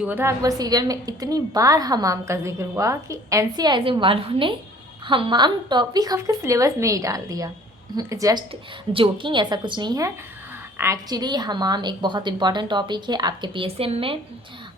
योद्धा अकबर सीरियल में इतनी बार हमाम का जिक्र हुआ कि एनसीआईएम वालों ने हमाम टॉपिक आपके सिलेबस में ही डाल दिया। जस्ट जोकिंग, ऐसा कुछ नहीं है। एक्चुअली हमाम एक बहुत इंपॉर्टेंट टॉपिक है आपके पीएसएम में,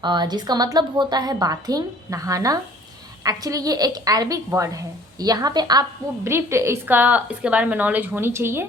जिसका मतलब होता है बाथिंग, नहाना। एक्चुअली ये एक अरबिक वर्ड है। यहाँ पे आपको ब्रीफ इसके बारे में नॉलेज होनी चाहिए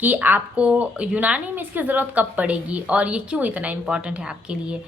कि आपको यूनानी में इसकी ज़रूरत कब पड़ेगी और ये क्यों इतना इम्पॉर्टेंट है आपके लिए।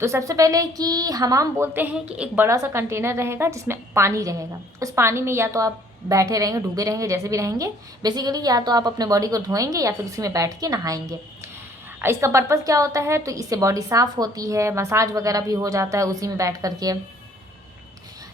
तो सबसे पहले कि हमाम बोलते हैं कि एक बड़ा सा कंटेनर रहेगा जिसमें पानी रहेगा। उस पानी में या तो आप बैठे रहेंगे, डूबे रहेंगे, जैसे भी रहेंगे बेसिकली, या तो आप अपने बॉडी को धोएंगे या फिर उसी में बैठ के नहाएंगे। इसका पर्पज़ क्या होता है, तो इससे बॉडी साफ़ होती है, मसाज वगैरह भी हो जाता है उसी में बैठ करके।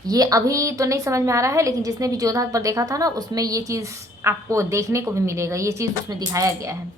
ये अभी तो नहीं समझ में आ रहा है, लेकिन जिसने भी योद्धा अकबर देखा था ना, उसमें ये चीज़ आपको देखने को भी मिलेगा, ये चीज़ उसमें दिखाया गया है।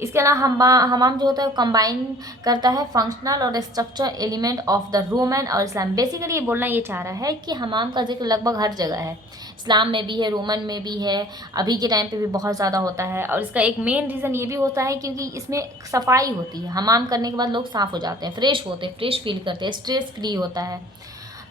इसके अलावा हमाम जो होता है वो कंबाइन करता है फंक्शनल और structure element of the Roman और इस्लाम। बेसिकली ये बोलना ये चाह रहा है कि हमाम का जिक्र लगभग हर जगह है, इस्लाम में भी है, रोमन में भी है, अभी के टाइम पे भी बहुत ज़्यादा होता है। और इसका एक मेन रीज़न ये भी होता है क्योंकि इसमें सफाई होती है। हमाम करने के बाद लोग साफ़ हो जाते हैं, फ्रेश होते हैं, फ्रेश फील करते हैं, स्ट्रेस फ्री होता है।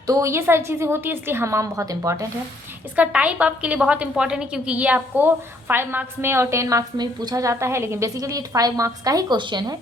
तो ये सारी चीज़ें होती है, इसलिए हमाम बहुत इंपॉर्टेंट है। इसका टाइप आपके लिए बहुत इंपॉर्टेंट है क्योंकि ये आपको 5 मार्क्स में और 10 मार्क्स में भी पूछा जाता है, लेकिन बेसिकली ये 5 मार्क्स का ही क्वेश्चन है।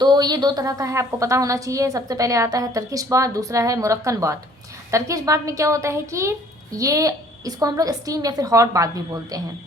तो ये 2 तरह का है, आपको पता होना चाहिए। सबसे पहले आता है तर्किश बात, दूसरा है मुरक्कन बात। तर्किश बात में क्या होता है कि ये इसको हम लोग स्टीम या फिर हॉट बात भी बोलते हैं।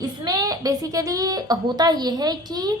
इसमें बेसिकली होता ये है कि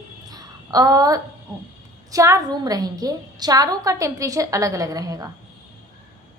4 रूम रहेंगे, चारों का टेम्परेचर अलग अलग रहेगा,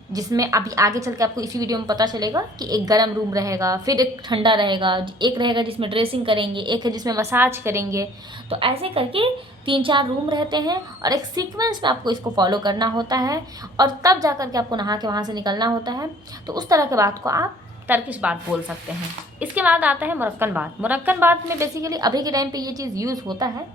जिसमें अभी आगे चल के आपको इसी वीडियो में पता चलेगा कि एक गर्म रूम रहेगा, फिर एक ठंडा रहेगा, एक रहेगा जिसमें ड्रेसिंग करेंगे, एक है जिसमें मसाज करेंगे। तो ऐसे करके 3-4 रूम रहते हैं और एक सीक्वेंस में आपको इसको फॉलो करना होता है और तब जा कर के आपको नहा के वहाँ से निकलना होता है। तो उस तरह के बात को आप तर्किश बात बोल सकते हैं। इसके बाद आता है मुरक्कन बात। मुरक्कन बात में बेसिकली अभी के टाइम पर ये चीज़ यूज़ होता है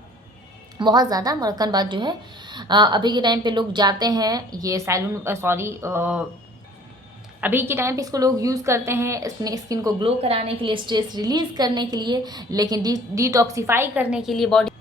बहुत ज़्यादा। मुरक्कन बात जो है अभी के टाइम पे लोग जाते हैं, ये सैलून अभी के टाइम पे इसको लोग यूज़ करते हैं अपने स्किन को ग्लो कराने के लिए, स्ट्रेस रिलीज़ करने के लिए, लेकिन डिटॉक्सिफाई करने के लिए बॉडी।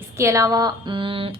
इसके अलावा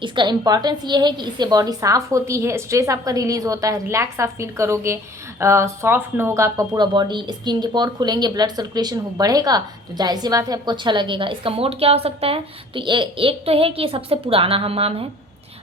इसका इम्पॉर्टेंस ये है कि इससे बॉडी साफ़ होती है, स्ट्रेस आपका रिलीज़ होता है, रिलैक्स आप फील करोगे, सॉफ्ट न होगा आपका पूरा बॉडी, स्किन के पोर खुलेंगे, ब्लड सर्कुलेशन बढ़ेगा, तो जाहिर सी बात है आपको अच्छा लगेगा। इसका मोड क्या हो सकता है, तो ये एक तो है कि ये सबसे पुराना हमाम है।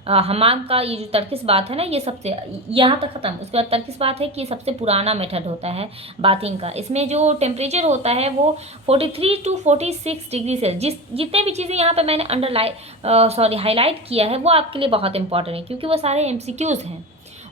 हमाम का ये जो तर्किश बात है ना, ये सबसे यहाँ तक ख़त्म। उसके बाद तर्किश बात है कि ये सबसे पुराना मेथड होता है बाथिंग का। इसमें जो टेम्परेचर होता है वो 43 to 46 डिग्री सेल्सियस। जितने भी चीज़ें यहाँ पे मैंने हाईलाइट किया है वो आपके लिए बहुत इंपॉर्टेंट है क्योंकि वो सारे MCQs हैं।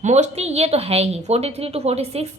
मोस्टली ये तो है ही 43 to 46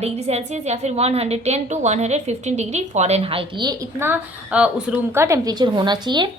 डिग्री सेल्सियस या फिर 110 to 115 डिग्री फ़ारेनहाइट। ये इतना उस रूम का टेम्परेचर होना चाहिए।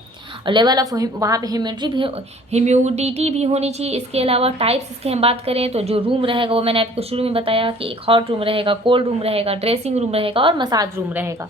लेवल ऑफ वहाँ पे ह्यूमिडिटी भी होनी चाहिए। इसके अलावा टाइप्स इसके हम बात करें तो जो रूम रहेगा वो मैंने आपको शुरू में बताया कि एक हॉट रूम रहेगा, कोल्ड रूम रहेगा, ड्रेसिंग रूम रहेगा और मसाज रूम रहेगा।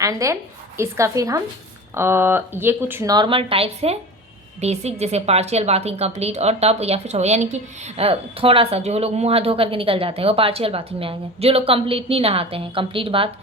एंड देन इसका फिर हम ये कुछ नॉर्मल टाइप्स हैं बेसिक, जैसे पार्शियल बाथिंग, कंप्लीट और टब या फिर शॉवर, यानी कि थोड़ा सा जो लोग मुँह हाथ धो करके निकल जाते हैं वो पार्शियल बाथिंग में आएंगे। जो लोग कंप्लीट नहीं नहाते हैं, कंप्लीट बात।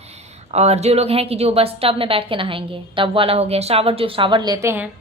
और जो लोग हैं कि जो बस टब में बैठ के नहाएंगे, टब वाला हो गया। शावर, जो शावर लेते हैं